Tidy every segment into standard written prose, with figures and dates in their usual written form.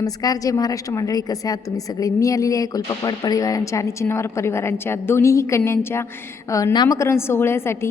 नमस्कार, जय महाराष्ट्र मंडळी. कसे आहात तुम्ही सगळे? मी आलेली आहे कोल्पाकवाड परिवारांच्या आणि चिन्नवार परिवारांच्या दोन्हीही कन्यांच्या नामकरण सोहळ्यासाठी.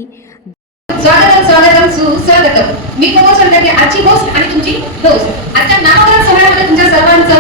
स्वागतम सुस्वागतम. मी कोमल सोनटके, आजची होस्ट आणि तुमची दोस्त. आजच्या नामकरण सोहळ्यामध्ये तुमच्या सर्वांचं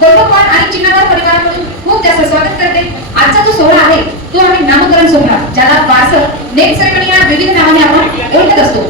कोल्पाकवाड आणि चिन्नवार परिवाराकडून खूप जास्त स्वागत करते. आजचा जो सोहळा आहे तो आहे नामकरण सोहळा, ज्याला वारसं नेम सेरेमनी या विविध नावाने आपण ओळखत असतो.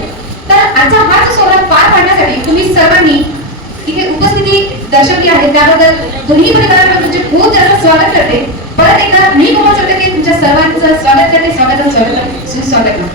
तर आजचा हा जो सोहळा पार पाडण्यासाठी तुम्ही सर्वांनी इथे उपस्थिती दर्शवली आहे, त्याबद्दल दोन्ही परिवारांना तुमचे खूप जास्त स्वागत करते. परत एकदा मी कोमल सोनटके तुमच्या सर्वांचं स्वागत करते. स्वागतम सुस्वागतम.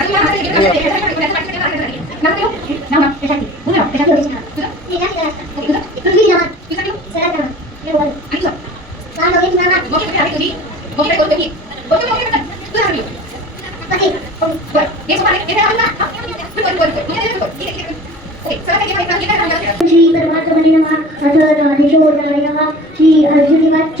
श्री परमात्मने नमः. अथर्वणादिशोदरयः श्री अर्जुनिवाच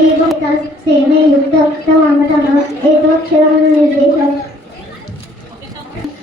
एवं तस्तेने युक्त तमामतः एतोक्षरं निर्देशः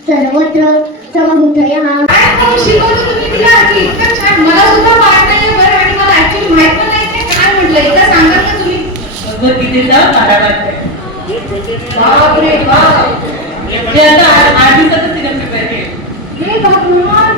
सर्वत्र समभूतयः. शिकवतो तुम्ही तिला आधी इतकं छान. मला सुद्धा पाठ नाही बरं, आणि मला ऍक्च्युअली माहित पण नाही काय म्हटलं. एकदा सांगा ना तुम्ही. भगवद्गीतेचा पारावार. बापरे बाप. ते आता 8 दिवसातच तिला प्रिपेअर केलं. हे भगवान,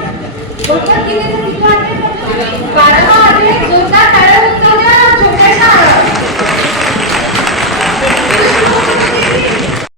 भगवद्गीतेचं किती आहे? पारावार आहे. जोरदार टाळ्या वाजवू द्या छोट्याशा.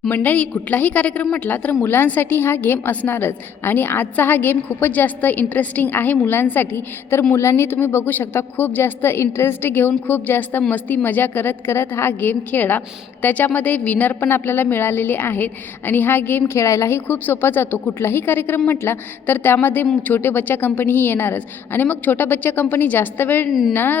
मंडळी, कुठलाही कार्यक्रम म्हटला तर मुलांसाठी हा गेम असणारच. आणि आजचा हा गेम खूपच जास्त इंटरेस्टिंग आहे मुलांसाठी. तर मुलांनी तुम्ही बघू शकता खूप जास्त इंटरेस्ट घेऊन खूप जास्त मस्ती मजा करत करत हा गेम खेळला. त्याच्यामध्ये विनर पण आपल्याला मिळालेले आहेत. आणि हा गेम खेळायलाही खूप सोपा जातो. कुठलाही कार्यक्रम म्हटला तर त्यामध्ये छोटे बच्चा कंपनी ही येणारच. आणि मग छोटा बच्चा कंपनी जास्त वेळ न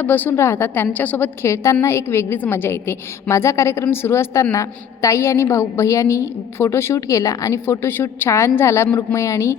बसून राहतात, त्यांच्यासोबत खेळताना एक वेगळीच मजा येते. माझा कार्यक्रम सुरू असताना ताई आणि भैयानी फोटोशूट केला आणि फोटोशूट छान झाला. मृगमयी आणि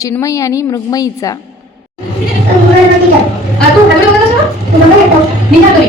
चिन्मयी आणि मृगमयीचा. तू हॅलो बोलतोस ना? निघालोय.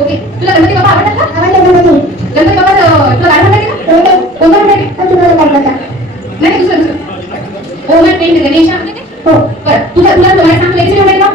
ओके, तुला गणपती बाबा आवडतात का? गणपती बाबा तुला लाड म्हणतात का? कोणता म्हणतात? नाही, दुसरं. Om and paint Ganesha. हो, बरं. तुला मला सांग, लेक्चर एवढे का?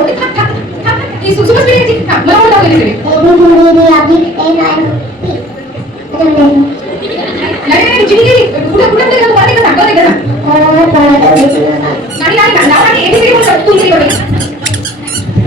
ओके, थांब थांब थांब. ही सुसुमच पेंट थांब. मला ओळख लागली सगळी. नाही चिडी कुठे कुठे ते लोक पाणी का सांगतो ते का? नाही नाही नाव आणि एबीसीडी बोल तू इथे बोल.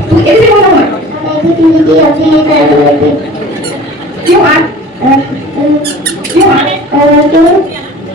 तू एबीसीडी बोल ना. You are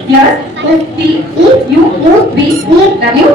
yes T U B W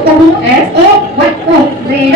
S A Y red.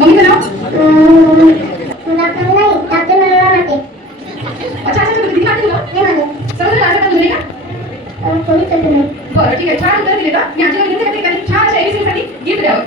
Mummy का नाव? अच्छा अच्छा, तुम्ही किती मार्क दिला? समजलं माझं काम झाले का? बरं, ठीक आहे. छान उत्तर दिले का? मी आजीला विनंती करते की छान अशा एबीसीडीसाठी गिफ्ट द्यावं.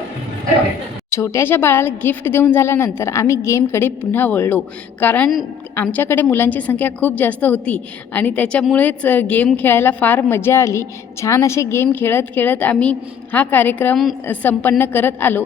अरे बापरे. छोट्याशा बाळाला गिफ्ट देऊन झाल्यानंतर आम्ही गेमकडे पुन्हा वळलो. कारण आमच्याकडे मुलांची संख्या खूप जास्त होती आणि त्याच्यामुळेच गेम खेळायला फार मजा आली. छान असे गेम खेळत खेळत आम्ही हा कार्यक्रम संपन्न करत आलो.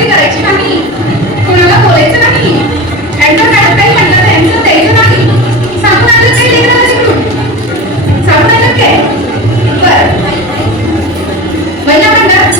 करायची नाही, कोणाला बोलायचं नाही, काही म्हणलं त्यांचं द्यायचं नाही. सांगून आलं काही लेकराला तिकडून सांगून आलं काय? बरं, पहिला म्हणतात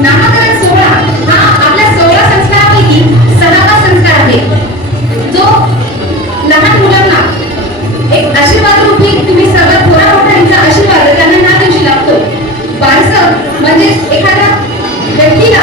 नामकरण सोहळा हा आपल्या 16 संस्कारापैकी 6वा संस्कार आहे, जो लहान मुलांना एक आशीर्वाद रूपी तुम्ही सगळ्या थोड्या मोठ्यांचा आशीर्वाद त्यांना ह्या दिवशी लागतो. वारसं म्हणजे एखाद्या व्यक्तीला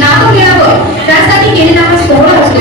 नाव मिळावं त्यासाठी केलेला हा सोहळा असतो.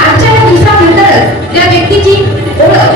आजच्या या दिवसानंतरच त्या व्यक्तीची ओळख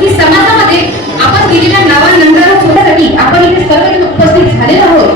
ही समाजामध्ये आपण दिलेल्या नावानंतर होण्यासाठी आपण इथे सर्वजण उपस्थित झालेलो आहोत.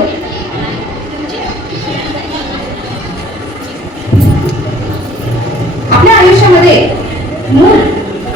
आपल्या आयुष्यामध्ये मूल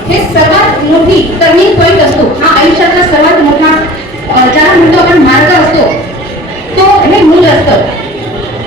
हे सर्वात मोठी टर्निंग पॉइंट असतो. हा आयुष्यातला सर्वात मोठा ज्याला म्हणतो आपण मार्ग असतो, तो हे मूल असतं.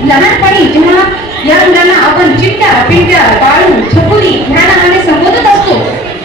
लहानपणी जेव्हा या मुलांना आपण चिट्ट्या पिंट्या बाळू छकुली ह्या नावाने संबोधत असतो,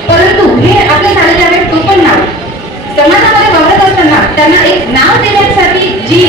परंतु हे आपले झालेले आहे टोपण नाव. समाजामध्ये वावरत असताना त्यांना एक नाव देण्यासाठी जी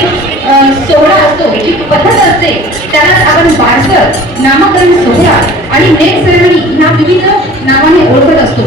सोहळा असतो, जी पद्धत असते, त्याला आपण वारसं नामकरण सोहळा आणि नेक्स्ट सेरेमनी ह्या विविध नावाने ओळखत असतो.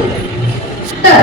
तर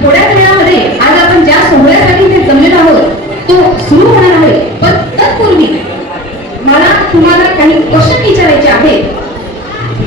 थोड्याच वेळामध्ये आज आपण ज्या सोहळ्यासाठी इथे जमलेलो आहोत तो सुरू होणार आहे. पण तत्पूर्वी मला तुम्हाला काही क्वेश्चन विचारायचे आहेत.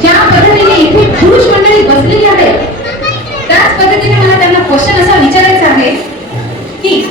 ज्या पद्धतीने इथे पुरुष मंडळी बसलेली आहेत त्याच पद्धतीने मला त्यांना क्वेश्चन असा विचारायचा आहे की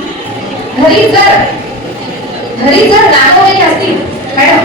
घरी जर रागवलेले असतील मॅडम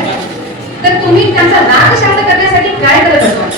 तर तुम्ही त्यांचा राग शांत करण्यासाठी काय करत असता?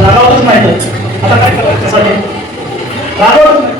रागावतच नाही तर आता काय करायचं त्यासाठी? रागावतच नाही.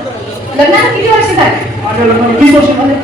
लग्नाला किती वर्ष झाले? माझ्या लग्नाला 20 वर्ष झाले.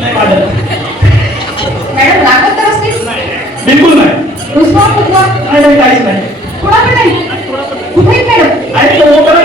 नाही माझं. मॅडम रागवत तर असतील? बिलकुल नाही. रुसवा फुगवा नाही काहीच नाही. थोडा पण नाही. कुठेही मॅडम आणि तो हो करा.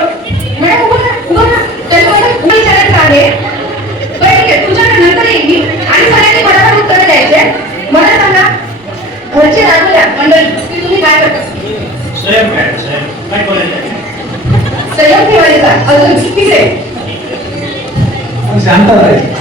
मॅडम उभं राहा. तरी मला पुढे विचारायचं आहे. बरं ठीक आहे, तुझ्याकडे नंतर येईल मी आणि सगळ्यांनी फटाफट उत्तर द्यायचे. मला सांगा घरचे रागवल्या मंडळी की तुम्ही काय करता? स्वयं काय स्वयं काय बोलायचं? संयम ठेवायचा. अजून तिकडे शांत राहायचं.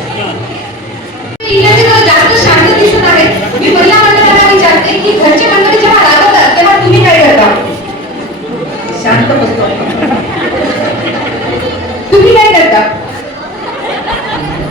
इंग्रजीमध्ये जास्त शांत दिसत आहे. मी पहिल्या मंडळाला विचारते की घरचे मंडळी जेव्हा रागवतात तेव्हा तुम्ही काय करता? शांत बसतो. तुम्ही काय करता?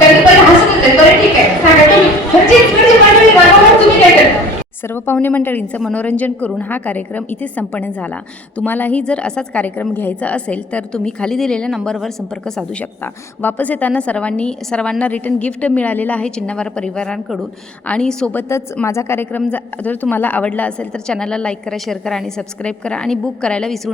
कधी पण हसत होते. बरं ठीक आहे, सांगा तुम्ही घरचे मंडळी रागवतात तुम्ही काय करता? सर्व पाहुणे मंडळींचं मनोरंजन करून हा कार्यक्रम इथेच संपन्न झाला. तुम्हालाही जर असाच कार्यक्रम घ्यायचा असेल तर तुम्ही खाली दिलेल्या नंबरवर संपर्क साधू शकता. वापस येताना सर्वांना रिटर्न गिफ्ट मिळालेलं आहे चिन्हवार परिवारांकडून. आणि सोबतच माझा कार्यक्रम जर तुम्हाला आवडला असेल तर चॅनलला लाईक करा, शेअर करा आणि सबस्क्राईब करा आणि बुक करायला विसरू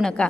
नका.